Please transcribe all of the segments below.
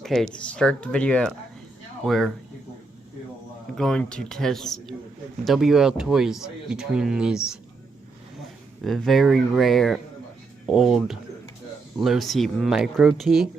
Okay, to start the video out, we're going to test Wltoys between these very rare old Losi Micro T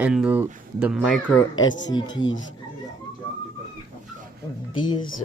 and the Micro SCTs. These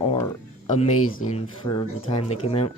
are amazing for the time they came out,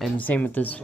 and same with this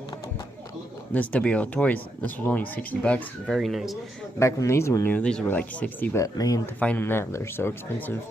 Wltoys. This was only 60 bucks. Very nice. Back when these were new, these were like 60, but man, to find them now, they're so expensive.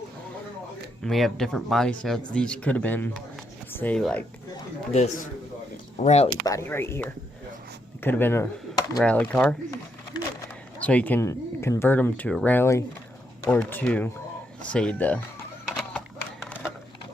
And we have different body styles. These could have been, say, like this rally body right here. It could have been a rally car. So you can convert them to a rally or to, say, the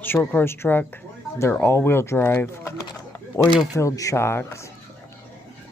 short course truck. They're all-wheel drive, oil-filled shocks.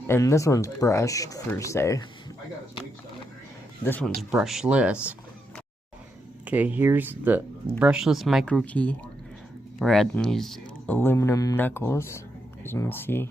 And this one's brushed for, say. This one's brushless. Okay, here's the brushless Micro T. We're adding these aluminum knuckles, as you can see.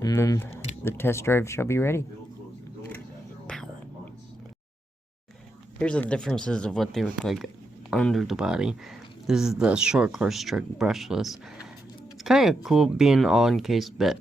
And then the test drive shall be ready. Here's the differences of what they look like under the body. This is the short course truck brushless. It's kind of cool being all encased, but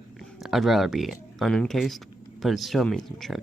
I'd rather be unencased, but it's still amazing truck.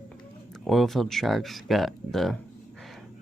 Oil-filled shocks, got the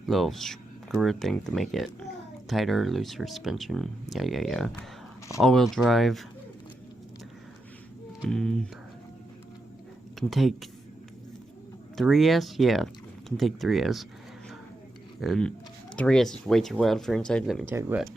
little screw thing to make it tighter, looser suspension. Yeah. All-wheel drive. Can take 3S? Yeah, can take 3S. And 3S is way too wild for inside, let me tell you what.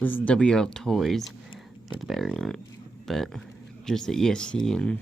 This is Wltoys. Got the battery in it, but just the ESC and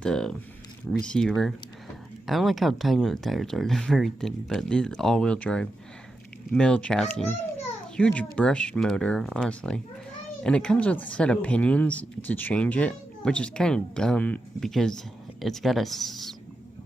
the receiver. I don't like how tiny the tires are. They're very thin, but these are all-wheel drive, metal chassis, huge brushed motor, honestly. And it comes with a set of pinions to change it, which is kind of dumb because it's got this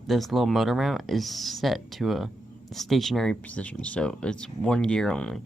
little motor mount is set to a stationary position, so it's one gear only.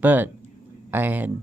But I had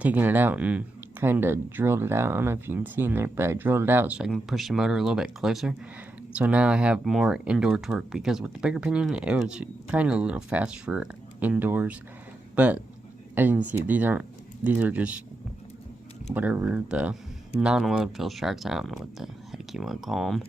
taken it out and kind of drilled it out. I don't know if you can see in there, but I drilled it out so I can push the motor a little bit closer. So now I have more indoor torque, because with the bigger pinion, it was kind of a little fast for indoors. But as you can see, these are just whatever, the non-oil fill shocks. I don't know what the heck you want to call them.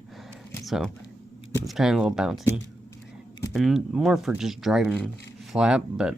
So it's kind of a little bouncy, and more for just driving flat, but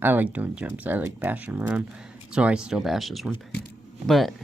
I like doing jumps. I like bashing around, so I still bash this one. But,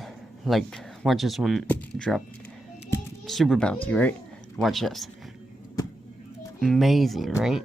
like, watch this one drop. Super bouncy, right? Watch this. Amazing, right?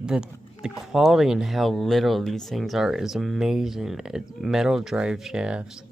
The quality and how little these things are is amazing. It's metal drive shafts.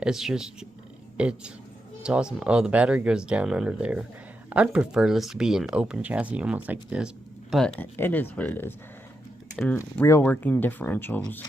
It's just, it's awesome. Oh, the battery goes down under there. I'd prefer this to be an open chassis, almost like this, but it is what it is. And real working differentials,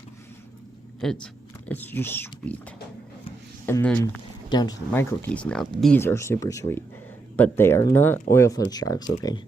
it's just sweet. And then down to the Micro T's now. These are super sweet, but they are not oil-filled shocks. Okay,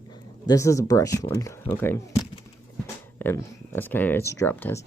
this is a brushed one. Okay, and that's kind of its drop test.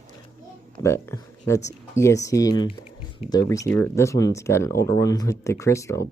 But that's ESC and the receiver. This one's got an older one with the crystal,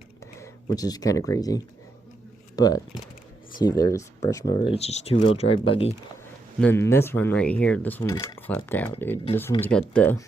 which is kind of crazy. But see, there's brush motor. It's just two-wheel drive buggy. And then this one right here, this one's clapped out, dude. This one's got the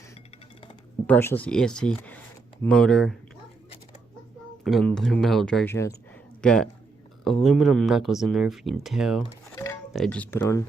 brushless ESC motor and blue metal drive shaft. Got aluminum knuckles in there, if you can tell. That I just put on.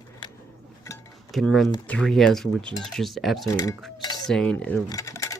Can run 3S, which is just absolutely insane.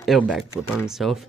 It'll backflip on itself.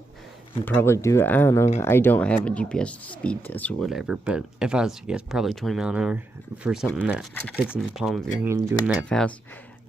And probably do, I don't know, I don't have a GPS speed test or whatever, but if I was to guess, probably 20 miles an hour for something that fits in the palm of your hand doing that fast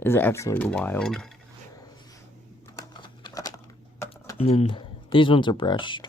is absolutely wild. And then these ones are brushed,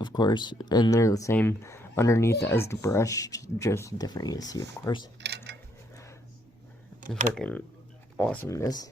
of course, and they're the same underneath as the brushed, just different ESC, of course. The freaking awesomeness.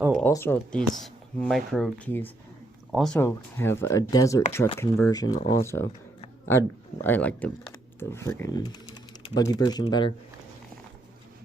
Oh, also these Micro T's also have a desert truck conversion. Also, I like the freaking buggy version better,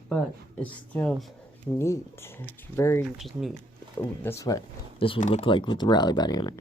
but it's still neat. It's very just neat. Oh, that's what this would look like with the rally body on it.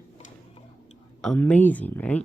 amazing, right?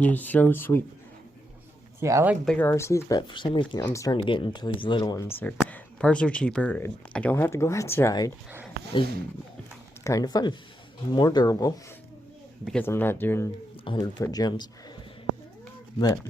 Just so sweet. See, I like bigger RCs, but for some reason I'm starting to get into these little ones. Their parts are cheaper. I don't have to go outside. It's kind of fun. More durable. Because I'm not doing 100-foot jumps. But,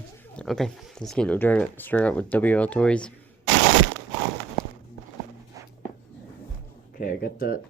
okay. Let's get into it. Start out with Wltoys. Okay, I got the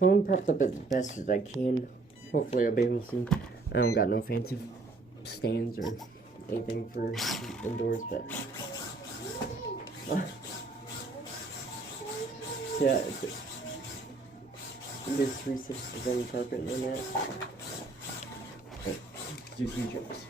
phone propped up as best as I can. Hopefully I'll be able to see. I don't got no fancy stands or anything for indoors, but yeah, there's 3/6 carpet in that. Okay, do 3 jumps.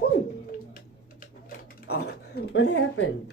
Woo! Oh, what happened?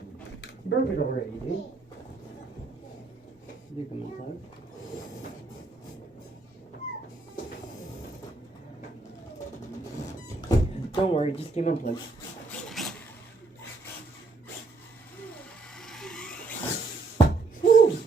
Broke it already, dude. You can unplug. Don't worry, just give him unplugged. Woo!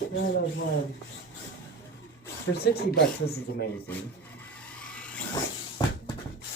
That was fun. For $60, this is amazing.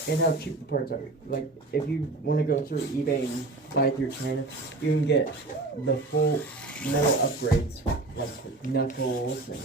And how cheap the parts are. Like, if you want to go through eBay and buy through China, you can get the full metal upgrades, like the knuckles and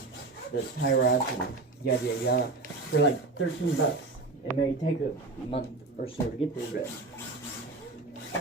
the tie rods and yada yada yada, for like $13. It may take a month or so to get there, but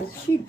it's cheap.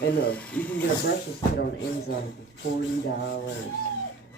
And you can get a brushless kit on Amazon for $40.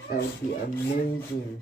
That would be amazing.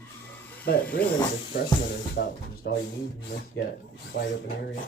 But really, this brush cutter is about just all you need unless you got a wide open area.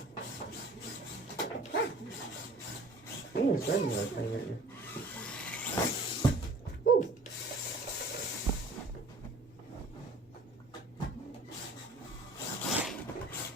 Man, it's raining like right here. Woo!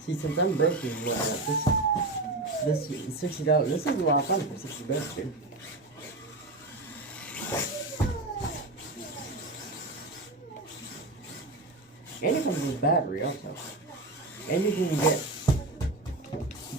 See, since I'm broken, this $60. This is a lot of fun for $60, dude. And it comes with battery also. And you can get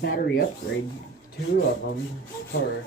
battery upgrade, 2 of them for,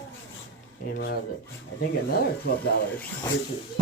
and what was it? I think another $12, which is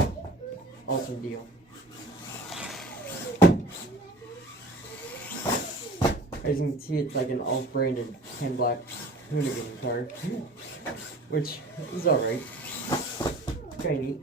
also a deal. As you can see, it's like an off-branded 10 black hoonigan car, which is alright. Kinda neat.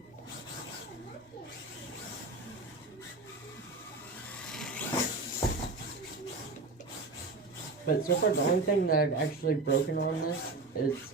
But so far, the only thing that I've actually broken on this is,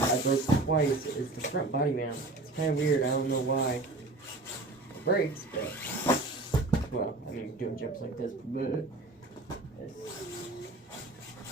I broke twice, is the front body mount. It's kind of weird, I don't know why it breaks, but, well, I mean, doing jumps like this, but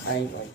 I ain't like,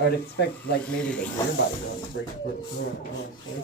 I would expect, like, maybe the rear body mount to break before the front, honestly.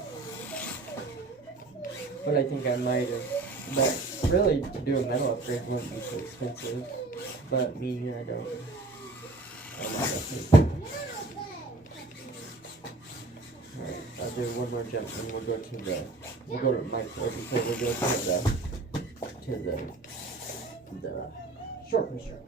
But I think I might have, but really, to do a metal upgrade wouldn't be so expensive. But me, I don't. Alright, I'll do one more jump and we'll go to Micro before we go to the short push-up.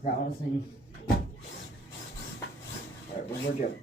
Promising. Alright, one more jump.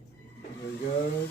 Here we go.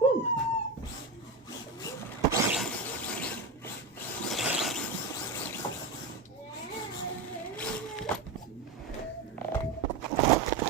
Woo!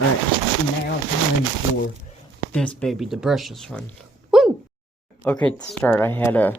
Alright, now time for this baby, the brushless one. Woo! Okay, to start, I had a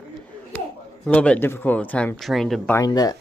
little bit difficult time trying to bind that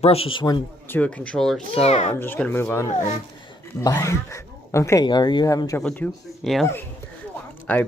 brushless one to a controller, so I'm just gonna move on and bind. Okay, are you having trouble too? Yeah? I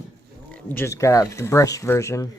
just got out the brush version,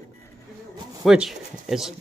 which is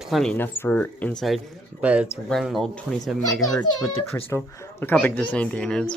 plenty enough for inside, but it's running old 27 megahertz with the crystal. Look how big this antenna is.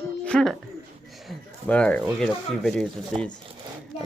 But alright, we'll get a few videos of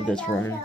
this running.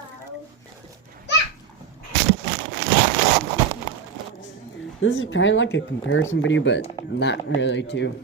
This is kind of like a comparison video, but not really too.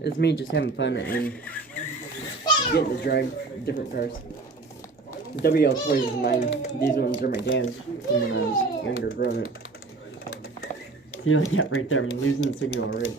It's me just having fun and getting to drive different cars. The Wltoys is mine. These ones are my dad's from when I was younger growing up. See, like that right there, I'm losing the signal already.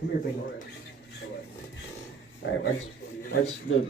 Come here, baby. Alright, watch the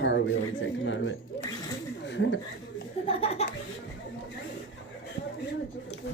power wheelings that come out of it.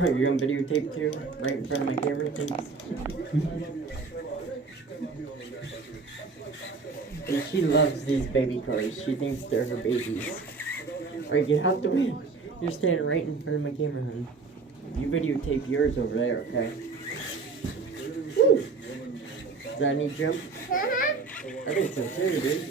Are you on videotape too? Right in front of my camera, thanks. And she loves these baby cars. She thinks they're her babies. Alright, get out the way. You're standing right in front of my camera, hon. You videotape yours over there, okay? Woo! Does that need jump? I think so too, dude.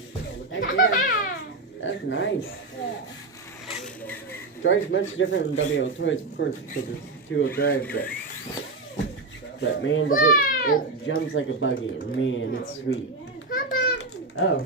Heck yeah. That's nice. Drives much different than Wltoys, of course, because it's two-wheel drive, but man, does it jumps like a buggy, and man, it's sweet. Oh.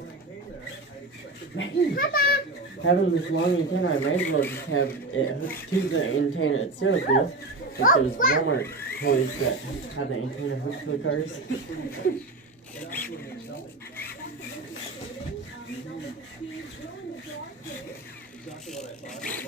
Having this long antenna, I might as well just have it hooked to the antenna itself, you know? Like those Walmart toys that have the antenna hooked to the cars.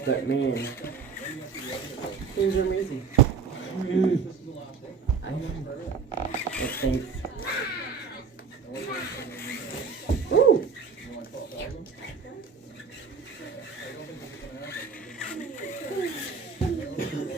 But man, things are amazing. I know. It thinks. Woo!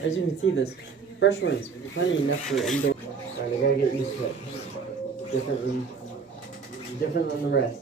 As you can see, this brush one is plenty enough for indoor. Alright, I gotta get used to it. Different than the rest.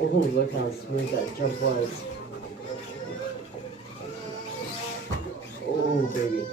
Oh, look how smooth that jump was. Oh, baby.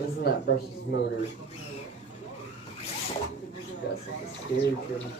Listen to that brush's motor. Got such a scary trim.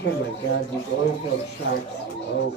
Oh my god, these oil-filled sharks. Oh,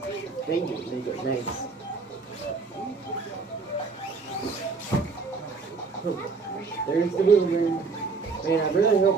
thank you, they get nice. Oh, there's the blue room. Man, I really hope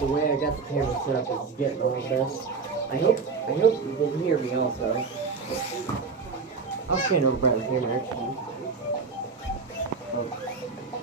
the way I got the camera set up is getting all this. I hope you can hear me also. I'll stand over by the camera actually. Oh,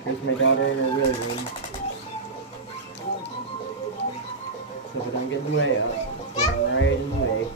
here's my daughter in her real room. So if I don't get in the way, I'll stand right in the way.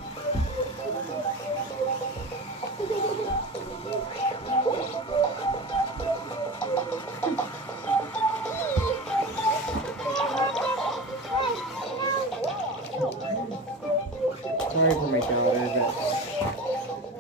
Sorry for my daughter,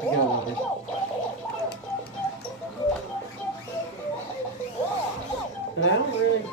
but I love her. But I don't really.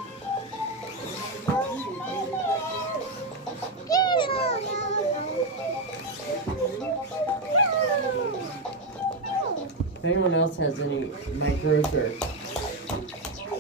If anyone else has any micros or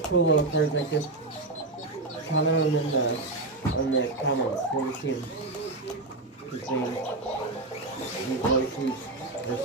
cool little cards like this, comment them in the comments. Let me see them. These Losis are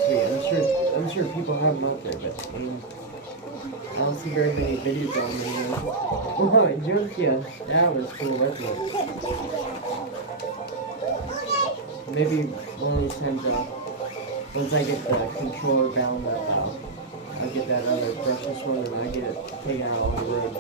sweet. I'm sure people have them out there, but I don't see very many videos on them anymore. Oh, I jumped you. That was cool, wasn't it? Maybe one of these times, once I get the controller bound up, I'll get that other brushless one and I get it taken out on the road.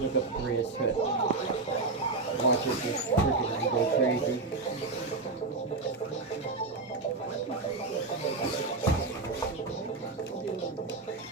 Look up the radius to it. Watch it just freaking go crazy.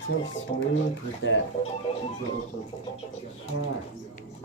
So smooth with that. These little sharks.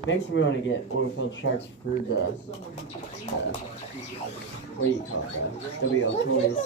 Makes me want to get oil-filled sharks for the what do you call it? Wltoys.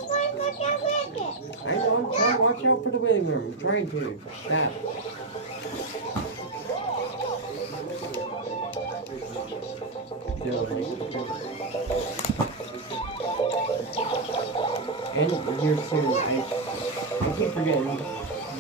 I know, I'm trying to watch out for the waiting room. I'm trying to. Stop. And here soon, I keep forgetting,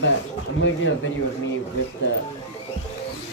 but I'm gonna get a video of me with the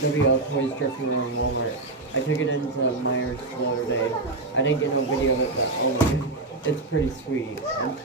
Wltoys drifting around Walmart. I took it into Myers the other day. I didn't get no video of it, but oh, it's pretty sweet. Oh.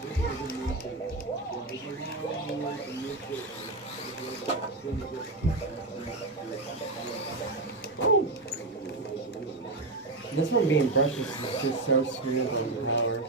This one being brushed is just so smooth on the power.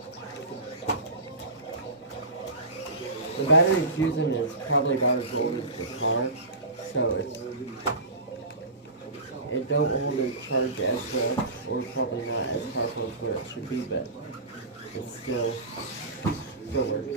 The battery it's using is probably about as old as the car, so don't hold a charge as well, or probably not as powerful as what it should be, but it's still works.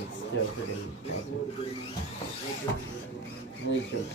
It's still pretty awesome. Really jokes.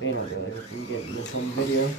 May not really. You get this on video.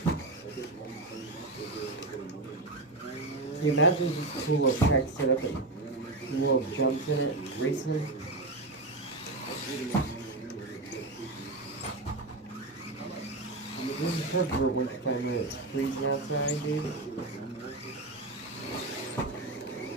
Can you imagine just cool little track setup and little jumps in it recently? This is perfect for wintertime when it's freezing outside, dude.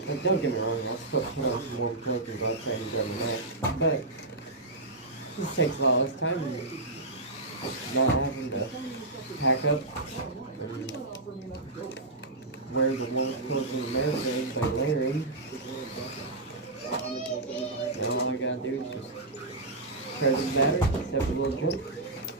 Like, don't get me wrong, I'll still put on some warm clothes and go outside and grab a knife. But it just takes a lot less time and not having to pack up and wear the warmest clothes in America by layering. Now all I gotta do is just press the battery, step a little jump.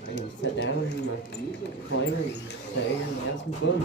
I can sit down in my recliner and stay and have some fun.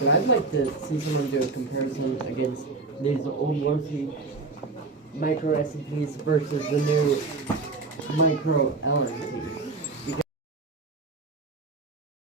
So I'd like to see someone do a comparison against these old Losi micro SCPs versus the new micro LNT.